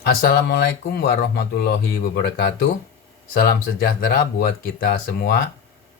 Assalamualaikum warahmatullahi wabarakatuh. Salam sejahtera buat kita semua.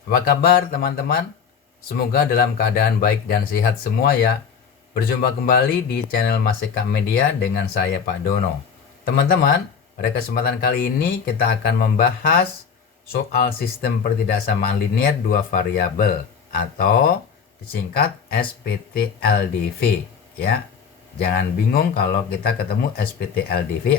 Apa kabar teman-teman? Semoga dalam keadaan baik dan sehat semua ya. Berjumpa kembali di channel Masika Media dengan saya Pak Dono. Teman-teman, pada kesempatan kali ini kita akan membahas soal sistem pertidaksamaan linear dua variabel atau disingkat SPT-LDV ya. Jangan bingung kalau kita ketemu SPT-LDV,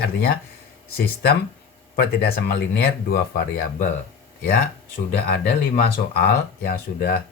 artinya sistem pertidaksamaan linear dua variabel ya. Sudah ada 5 soal yang sudah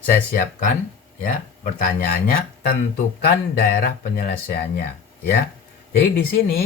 saya siapkan ya. Pertanyaannya, tentukan daerah penyelesaiannya ya. Jadi di sini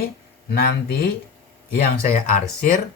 nanti yang saya arsir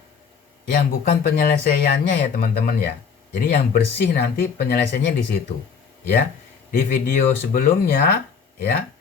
yang bukan penyelesaiannya ya teman-teman ya. Jadi yang bersih nanti penyelesaiannya di situ ya. Di video sebelumnya ya,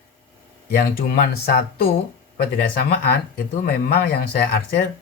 yang cuman satu pertidaksamaan itu memang yang saya arsir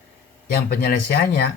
yang penyelesaiannya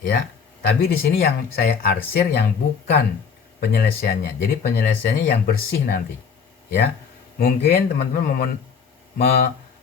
ya. Tapi di sini yang saya arsir yang bukan penyelesaiannya. Jadi penyelesaiannya yang bersih nanti ya. Mungkin teman-teman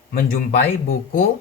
menjumpai buku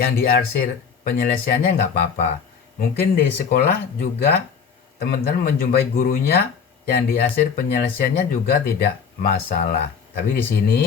yang diarsir penyelesaiannya nggak apa-apa. Mungkin di sekolah juga teman-teman menjumpai gurunya yang diarsir penyelesaiannya juga tidak masalah. Tapi di sini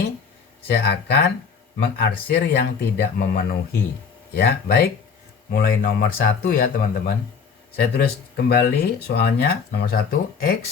saya akan mengarsir yang tidak memenuhi ya. Baik, mulai nomor 1 ya teman-teman. Saya tulis kembali soalnya. Nomor 1, X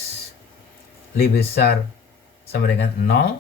lebih besar sama dengan 0,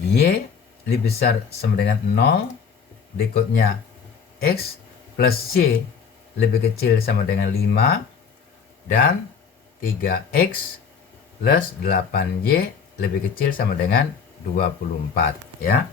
Y lebih besar sama dengan 0. Berikutnya X plus Y lebih kecil sama dengan 5, dan 3X plus 8Y lebih kecil sama dengan 24 ya.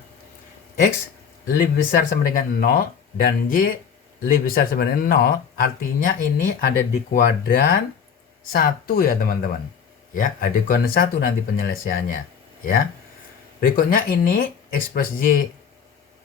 X lebih besar sama dengan 0 dan Y lebih besar sama dengan 0, artinya ini ada di kuadran 1 ya teman-teman ya. Ada di kuadran 1 nanti penyelesaiannya ya. Berikutnya ini X plus Y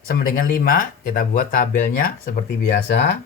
sama dengan 5. Kita buat tabelnya seperti biasa.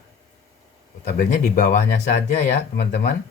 Tabelnya di bawahnya saja ya teman-teman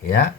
ya.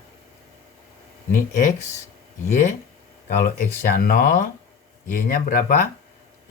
Ini X, Y. Kalau X-nya 0, Y-nya berapa?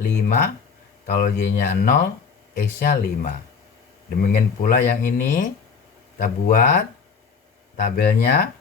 5. Kalau Y-nya 0, X-nya 5. Demikian pula yang ini. Kita buat tabelnya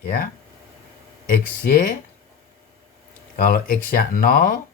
ya. XY. Kalau X-nya 0,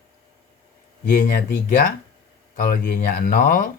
Y-nya 3. Kalau Y-nya 0,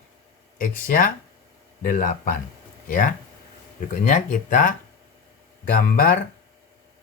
X-nya 8 ya. Berikutnya kita gambar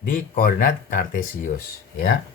di koordinat kartesius ya.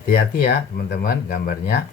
Hati-hati ya teman-teman gambarnya.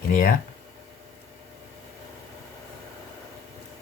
Ini ya.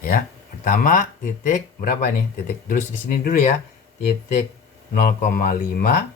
Ya, pertama titik berapa nih? Titik tulis di sini dulu ya. Titik 0,5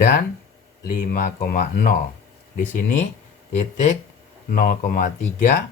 dan 5,0. Di sini titik 0,3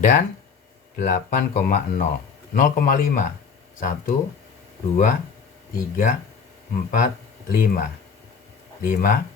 dan 8,0. 0,5. 1, 2, 3, 4, 5. 5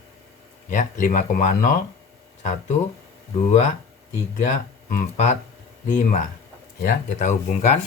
ya, 5,0. 1, 2, 3, 4, 5 ya. Kita hubungkan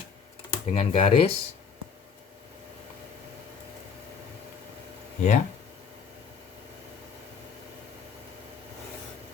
dengan garis ya.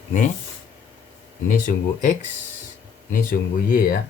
Ini sumbu X, ini sumbu Y ya.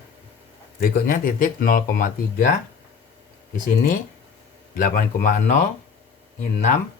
Berikutnya titik 0,3 di sini 8,0, ini 6,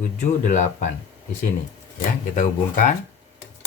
7, 8 di sini ya. Kita hubungkan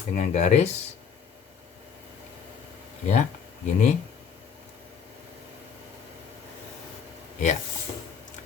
dengan garis ya, gini ya.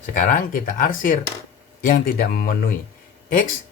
Sekarang kita arsir yang tidak memenuhi. X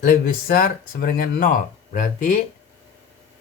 lebih besar sama dengan 0, berarti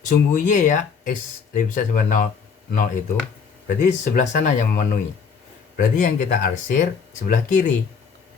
sumbu Y ya. X lebih besar sama 0 itu berarti sebelah sana yang memenuhi. Berarti yang kita arsir sebelah kiri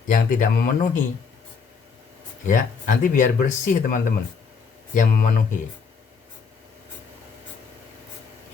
yang tidak memenuhi ya. Nanti biar bersih teman-teman yang memenuhi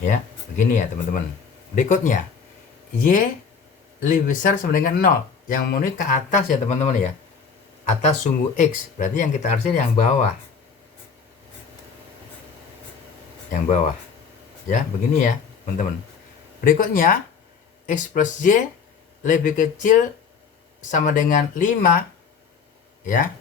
ya. Begini ya teman-teman. Berikutnya Y lebih besar sama dengan 0, yang memenuhi ke atas ya teman-teman ya. Atas sumbu X, berarti yang kita arsir yang bawah. Yang bawah ya, begini ya teman-teman. Berikutnya X plus Y lebih kecil sama dengan 5 ya.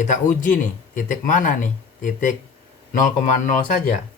kita uji nih, titik mana nih? Titik 0,0 saja.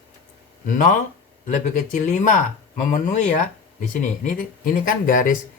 0 lebih kecil 5 memenuhi ya di sini. Ini kan garis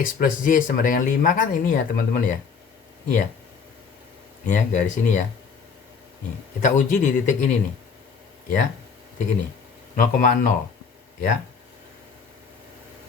X plus Y sama dengan 5 kan ini ya teman-teman ya. Iya. Ini ya garis ini ya. Nih, kita uji di titik ini nih. Ya, titik ini. 0,0 ya.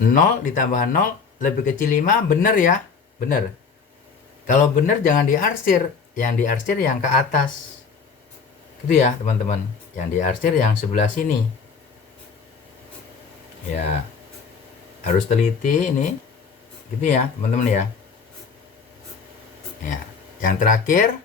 0 ditambah 0 lebih kecil 5 benar ya? Benar. Kalau benar jangan diarsir, yang diarsir yang ke atas. Gitu ya, teman-teman. Yang diarsir yang sebelah sini. Ya. Harus teliti ini. Gitu ya, teman-teman ya. Ya, yang terakhir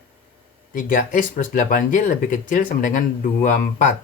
3x plus 8y lebih kecil sama dengan 24.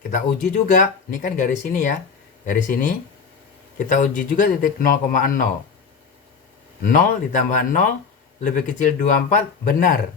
Kita uji juga. Ini kan garis ini ya. Garis ini kita uji juga titik 0,0. 0 ditambah 0 lebih kecil 24 benar.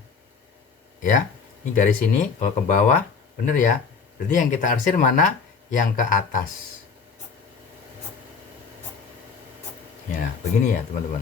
Ya. Ini garis ini kalau ke bawah benar ya. Berarti yang kita arsir mana? Yang ke atas. Ya, begini ya, teman-teman.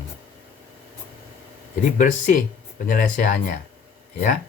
Jadi bersih penyelesaiannya, ya.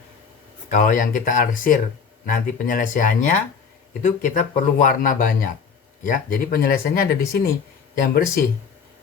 Kalau yang kita arsir nanti penyelesaiannya itu kita perlu warna banyak, ya. Jadi penyelesaiannya ada di sini yang bersih.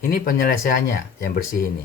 Ini penyelesaiannya yang bersih ini,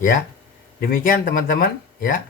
ya. Demikian teman-teman, ya.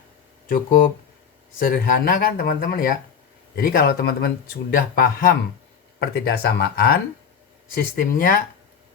Cukup sederhana kan teman-teman ya. Jadi kalau teman-teman sudah paham pertidaksamaan, sistemnya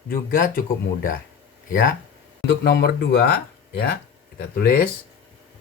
juga cukup mudah, ya. Untuk nomor 2, ya, kita tulis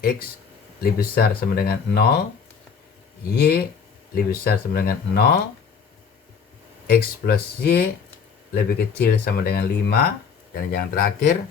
X lebih besar sama dengan 0, Y lebih besar sama dengan 0, X plus Y lebih kecil sama dengan 5, dan yang terakhir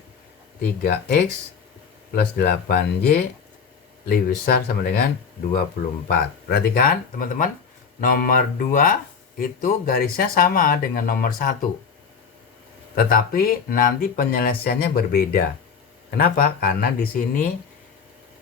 3X plus 8Y lebih besar sama dengan 24. Perhatikan teman-teman, nomor 2 itu garisnya sama dengan nomor 1. Tetapi nanti penyelesaiannya berbeda. Kenapa? Karena di sini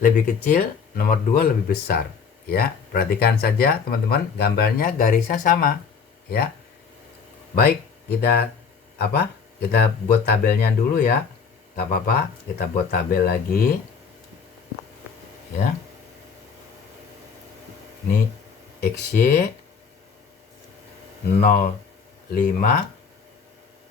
lebih kecil, nomor 2 lebih besar, ya. Perhatikan saja teman-teman, gambarnya garisnya sama, ya. Baik, kita buat tabelnya dulu ya. Gak apa-apa, kita buat tabel lagi. Ya. Ini XY 0, 5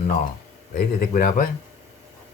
0. Berarti titik berapa?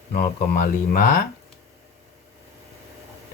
0,5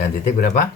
dan titik berapa?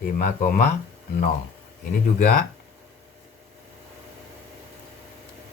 5,0. Ini juga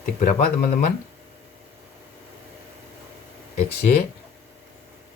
titik berapa teman-teman? XY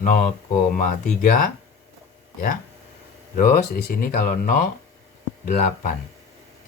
0,3 ya. Terus di sini kalau 0,8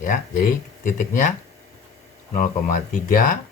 ya. Jadi titiknya 0,3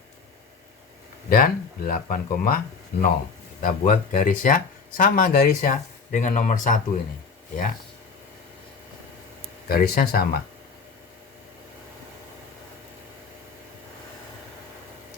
dan 8,0. Kita buat garisnya sama garisnya dengan nomor 1 ini, ya. Garisnya sama.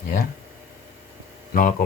Ya. 0,5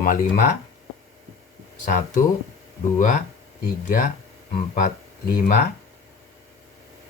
1 2 3 4 5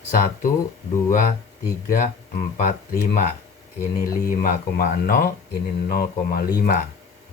1 2 3 4 5. Ini 5,0, ini 0,5,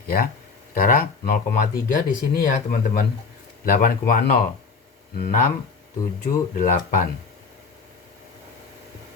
ya. Sekarang 0,3 di sini ya, teman-teman. 8,0. 6 7 8.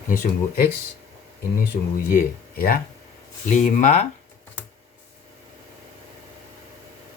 Ini sumbu X, ini sumbu Y, ya. 5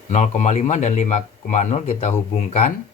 0,5 dan 5,0 kita hubungkan.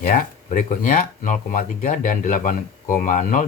Ya, berikutnya 0,3 dan 8,0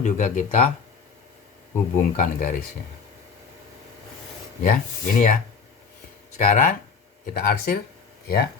juga kita hubungkan garisnya. Ya, gini ya. Sekarang kita arsir ya.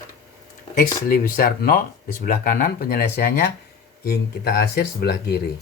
X lebih besar 0 di sebelah kanan, penyelesaiannya yang kita arsir sebelah kiri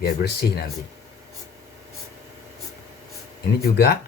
biar bersih nanti. Ini juga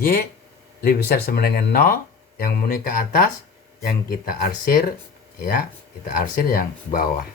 Y lebih besar sama dengan 0 yang memenuhi ke atas, yang kita arsir ya, kita arsir yang bawah.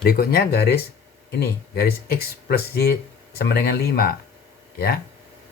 Berikutnya garis ini, garis X plus Y sama dengan 5 ya.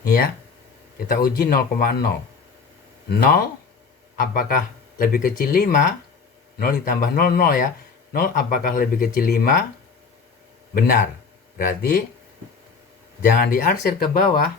Ini ya, kita uji 0,0. 0 apakah lebih kecil 5? 0 ditambah 0, 0 ya. 0 apakah lebih kecil 5? Benar. Berarti jangan diarsir ke bawah,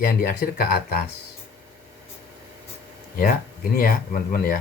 yang diarsir ke atas. Ya, gini ya teman-teman ya.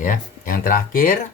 Ya, yang terakhir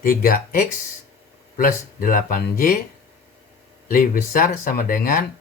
3x plus 8y lebih besar sama dengan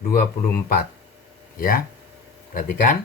24. Ya. Perhatikan.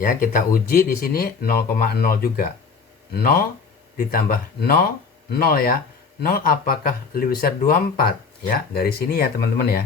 Ya, kita uji di sini 0,0 juga. 0 ditambah 0, 0 ya. 0 apakah lebih besar 24? Ya, dari sini ya teman-teman ya.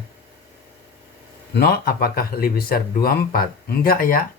0 apakah lebih besar 24? Enggak ya.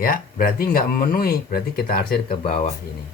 Ya, berarti enggak memenuhi. Berarti kita arsir ke bawah ini.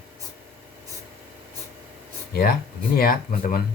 Ya, begini ya teman-teman.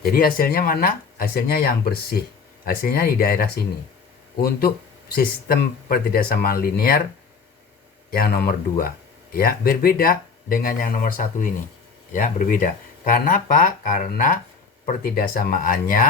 Jadi hasilnya mana? Hasilnya yang bersih. Hasilnya di daerah sini. Untuk sistem pertidaksamaan linear yang nomor 2. Ya, berbeda dengan yang nomor 1 ini. Ya, berbeda. Karena apa? Karena pertidaksamaannya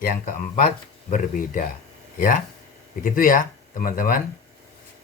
yang keempat berbeda. Ya, begitu ya teman-teman.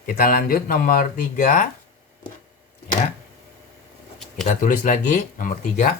Kita lanjut nomor 3. Ya, kita tulis lagi nomor 3.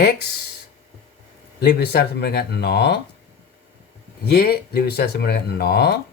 X lebih besar sama dengan 0, Y lebih besar sama dengan 0,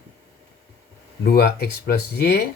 2x plus Y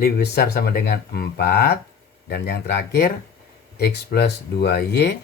lebih besar sama dengan 4, dan yang terakhir X plus 2Y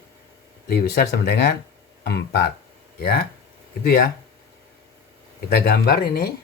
lebih besar sama dengan 4. Ya, itu ya. Kita gambar ini,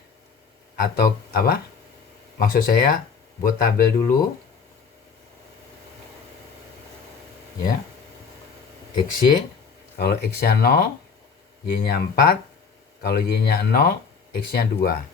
atau apa? Maksud saya buat tabel dulu. Ya. XY, kalau X-nya 0, Y-nya 4, kalau Y-nya 0, X-nya 2.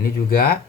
Ini juga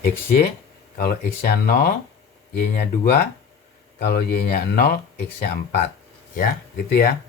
XY, kalau X-nya 0, Y-nya 2, kalau Y-nya 0, X-nya 4. Ya, gitu ya.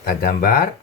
Kita gambar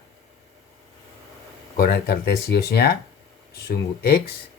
koordinat kartesiusnya, sumbu X,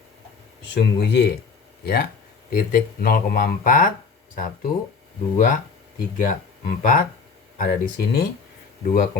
sumbu Y. Ya, titik 0,4, 1, 2, 3, 4 ada di sini, 2,0,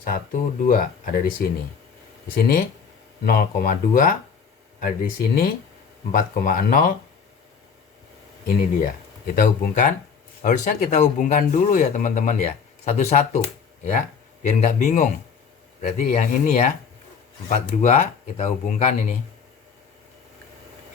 1, 2 ada di sini. Di sini 0,2 ada di sini, 4,0 ini dia. Kita hubungkan. Harusnya kita hubungkan dulu ya teman-teman ya, satu-satu ya, biar nggak bingung. Berarti yang ini ya, 42 kita hubungkan ini.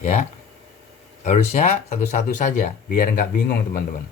Ya. Harusnya satu-satu saja biar nggak bingung teman-teman.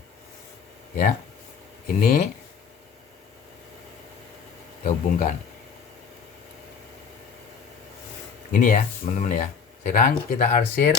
Ya, ini kita hubungkan. Ini ya teman-teman ya. Sekarang kita arsir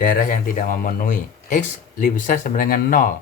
daerah yang tidak memenuhi. X lebih besar sama dengan 0.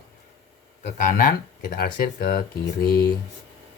Ke kanan, kita arsir ke kiri.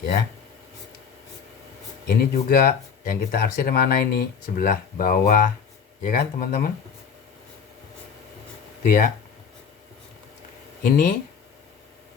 Ya. Ini juga yang kita arsir mana ini? Sebelah bawah. Ya kan teman-teman? Itu ya. Ini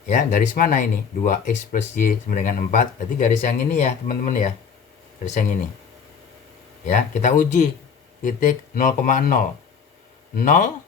ya, garis mana ini? 2x plus y sama dengan 4. Berarti garis yang ini ya teman-teman ya. Garis yang ini. Ya, kita uji titik 0,0. 0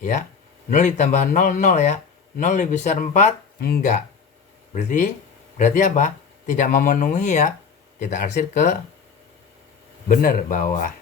ya. 0 ditambah 0, 0 ya. 0 lebih besar 4? Enggak. Berarti apa? Tidak memenuhi ya. Kita arsir ke benar bawah.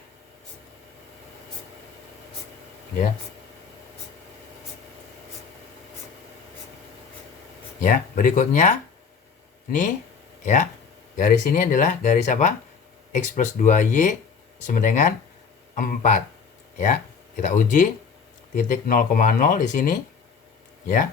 Ya. Ya, berikutnya ini ya, garis ini adalah garis apa? X plus 2y sama dengan 4 ya. Kita uji titik 0,0 di sini ya.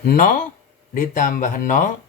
0 ditambah 0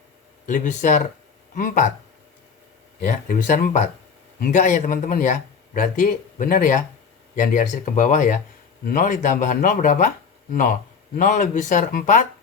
lebih besar 4 ya, lebih besar 4. Enggak ya teman-teman ya. Berarti benar ya yang diarsir ke bawah ya. 0 ditambah 0 berapa? 0. 0 lebih besar 4?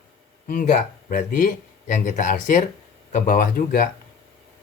Enggak, berarti yang kita arsir ke bawah juga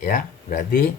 ya, berarti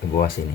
ke bawah sini.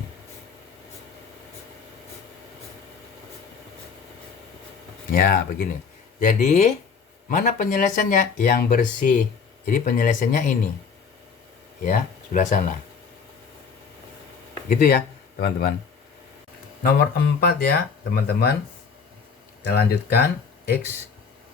Ya, begini. Jadi mana penyelesaiannya? Yang bersih. Jadi penyelesaiannya ini ya, sebelah sana. Gitu ya teman-teman. Nomor 4 ya teman-teman. Kita lanjutkan. X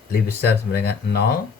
lebih besar sama dengan 0.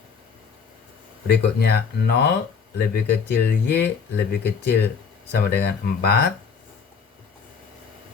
Berikutnya 0 lebih kecil Y lebih kecil sama dengan 4.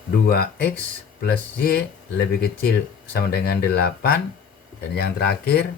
2x plus Y lebih kecil sama dengan 8. Dan yang terakhir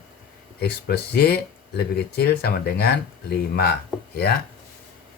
X plus Y lebih kecil sama dengan 5 ya.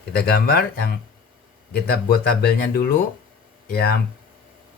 Kita gambar yang kita buat tabelnya dulu yang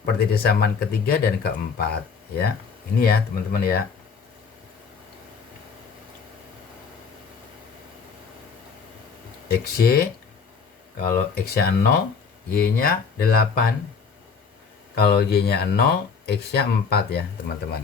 pertidasamaan ketiga dan keempat ya. Ini ya teman-teman ya. XY, kalau X-nya 0, Y-nya 8. Kalau Y-nya 0, X-nya 4 ya teman-teman.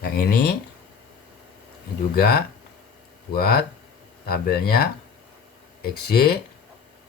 Yang ini juga buat tabelnya XY,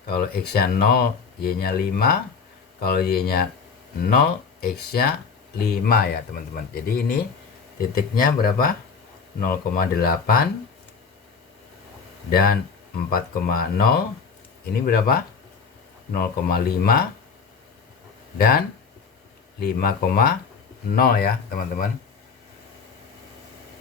kalau X-nya 0, Y-nya 5. Kalau Y-nya 0, X-nya 5 ya teman-teman. Jadi ini titiknya berapa? 0,8 dan 4,0. Ini berapa? 0,5 dan 5,0 ya teman-teman.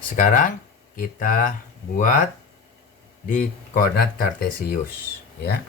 Sekarang kita buat di koordinat kartesius ya.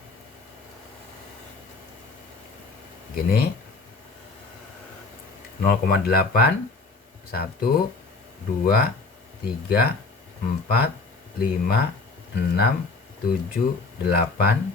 Gini, 0,8, 1, 2, 3, 4, 5, 6, 7, 8.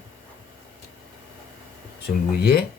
Sumbu Y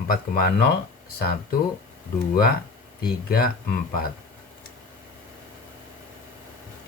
4,0, 1, 2, 3, 4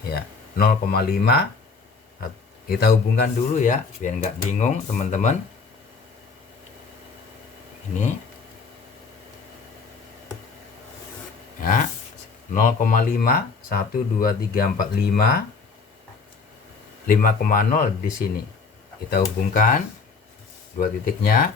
ya. 0,5 kita hubungkan dulu ya biar nggak bingung teman-teman. Ini ya, 0,5, 1, 2, 3, 4, 5, 5,0 di sini. Kita hubungkan dua titiknya.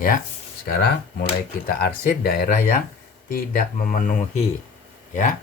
Ya, sekarang mulai kita arsir daerah yang tidak memenuhi ya.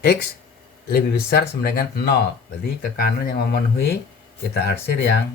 X lebih besar sama dengan 0, berarti ke kanan yang memenuhi, kita arsir yang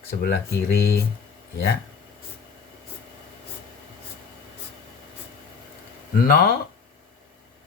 sebelah kiri ya. 0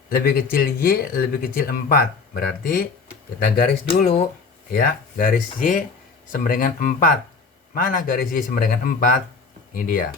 lebih kecil Y lebih kecil 4, berarti kita garis dulu ya. Garis Y sama dengan 4. Mana garis Y sama dengan 4? Ini dia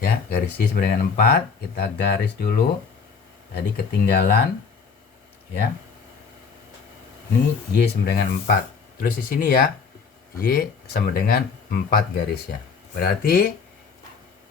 ya, garis Y sama dengan 4. Kita garis dulu, tadi ketinggalan ya. Ini Y sama dengan 4. Terus di sini ya, Y sama dengan 4 garisnya. Berarti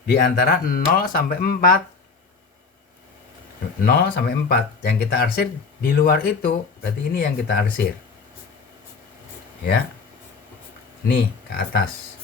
di antara 0 sampai 4. 0 sampai 4 yang kita arsir di luar itu, berarti ini yang kita arsir ya. Nih ke atas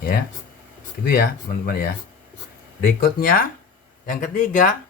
ya, gitu ya teman-teman ya. Berikutnya yang ketiga,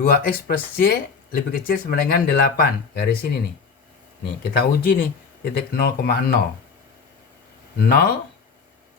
2x plus y lebih kecil sama dengan 8. Garis ini nih. Nih kita uji nih titik 0,0. 0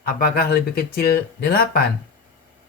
apakah lebih kecil 8?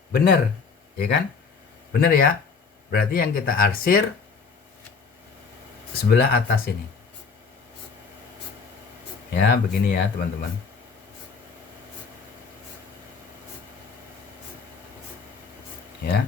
Bener ya kan? Bener ya. Berarti yang kita arsir sebelah atas ini ya, begini ya teman-teman ya.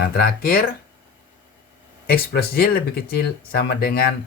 Yang terakhir, X plus Y lebih kecil sama dengan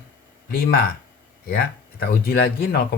5 ya. Kita uji lagi 0,0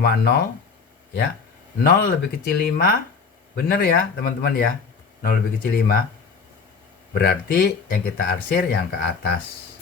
ya. 0 lebih kecil 5, bener ya teman-teman ya. 0 lebih kecil 5, berarti yang kita arsir yang ke atas.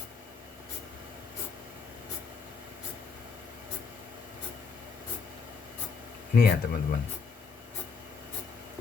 Ini ya teman-teman.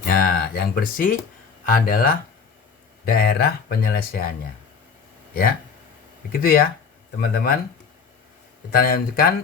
Nah, yang bersih adalah daerah penyelesaiannya ya. Begitu ya teman-teman. Kita lanjutkan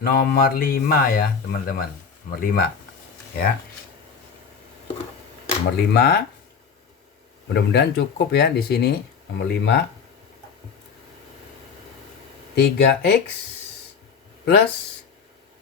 nomor 5 ya teman-teman. Nomor 5 ya. Nomor 5, mudah-mudahan cukup ya di sini. Nomor 5, 3x plus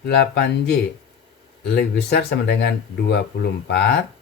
8y lebih besar sama dengan 24.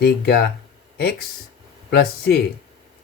3x plus y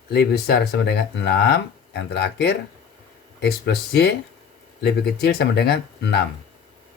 lebih besar sama dengan 6. Yang terakhir, x plus y lebih kecil sama dengan 6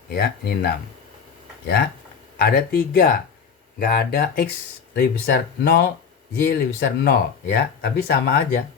ya. Ini 6 ya. Ada 3, nggak ada x lebih besar 0, y lebih besar 0 ya, tapi sama aja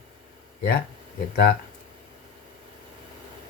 ya. Kita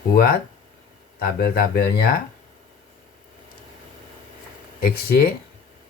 buat tabel-tabelnya. XY,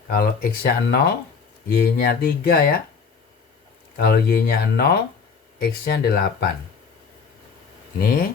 kalau x nya 0, Y-nya 3 ya. Kalau Y-nya 0, X-nya 8. Ini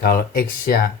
kalau X-nya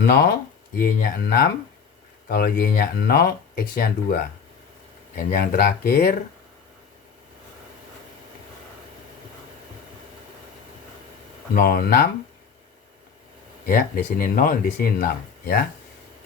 0, Y-nya 6. Kalau Y-nya 0, X-nya 2. Dan yang terakhir 06 ya, di sini 0, di sini 6 ya.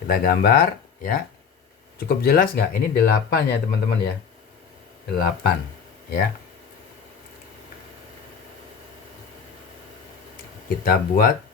Kita gambar ya. Cukup jelas nggak? Ini 8 ya teman-teman ya. 8 ya. Kita buat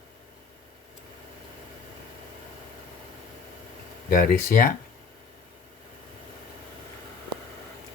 garisnya.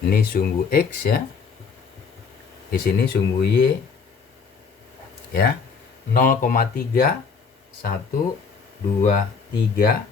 Ini sumbu X ya. Di sini sumbu Y ya. 0,3 1 2 3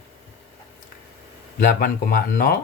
8,0 1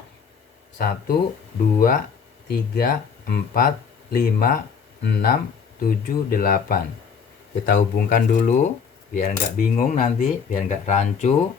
2 3 4 5 6 7 8. Kita hubungkan dulu biar nggak bingung nanti, biar nggak rancu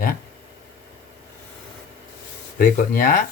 ya. Berikutnya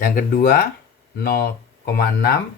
yang kedua 0,6 4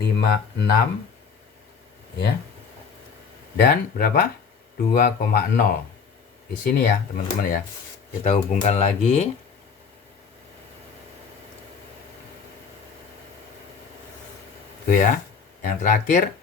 5 6 ya. Dan berapa? 2,0 di sini ya teman-teman ya. Kita hubungkan lagi. Tuh ya. Yang terakhir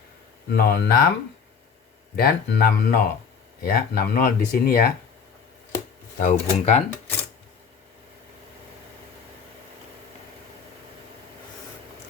06 dan 60 ya. 60 di sini ya. Kita hubungkan.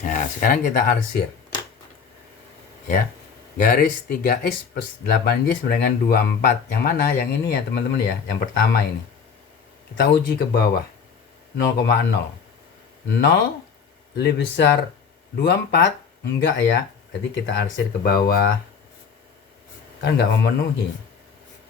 Nah, sekarang kita arsir. Ya. Garis 3X plus 8Y sama dengan 24. Yang mana? Yang ini ya teman-teman ya. Yang pertama ini. Kita uji ke bawah. 0,0. 0 lebih besar 24? Enggak ya. Jadi kita arsir ke bawah. Kan enggak memenuhi.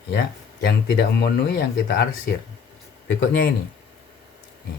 Ya. Yang tidak memenuhi yang kita arsir. Berikutnya ini. Nih.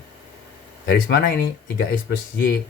Garis mana ini? 3X plus Y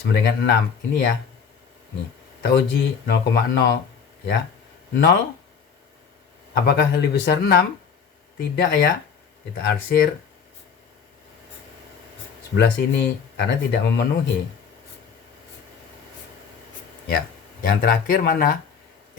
sama dengan 6. Ini ya. Nih. Kita uji 0,0 ya. 0 apakah lebih besar 6? Tidak ya. Kita arsir sebelah sini karena tidak memenuhi. Ya. Yang terakhir mana?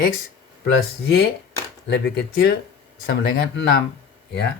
X plus Y lebih kecil sama dengan 6 ya.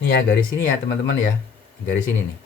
Ini ya garis ini ya teman-teman ya. Garis ini nih.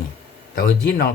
Nih. Kita uji 0,0.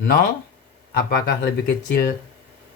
0 apakah lebih kecil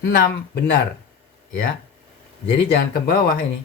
6? Benar ya. Jadi jangan ke bawah ini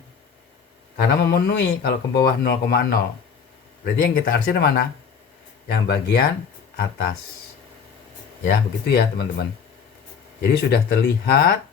karena memenuhi. Kalau ke bawah 0,0 berarti yang kita arsir mana? Yang bagian atas ya. Begitu ya teman-teman. Jadi sudah terlihat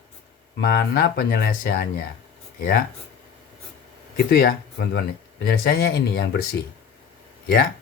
mana penyelesaiannya ya. Gitu ya teman-teman. Penyelesaiannya ini yang bersih ya.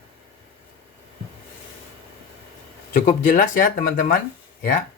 Cukup jelas ya teman-teman ya.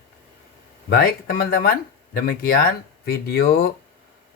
Baik teman-teman, demikian video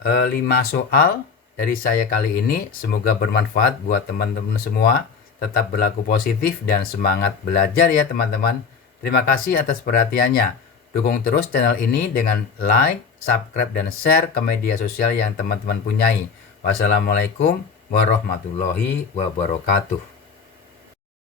5 soal dari saya kali ini. Semoga bermanfaat buat teman-teman semua. Tetap berlaku positif dan semangat belajar ya teman-teman. Terima kasih atas perhatiannya. Dukung terus channel ini dengan like, subscribe, dan share ke media sosial yang teman-teman punyai. Wassalamualaikum warahmatullahi wabarakatuh.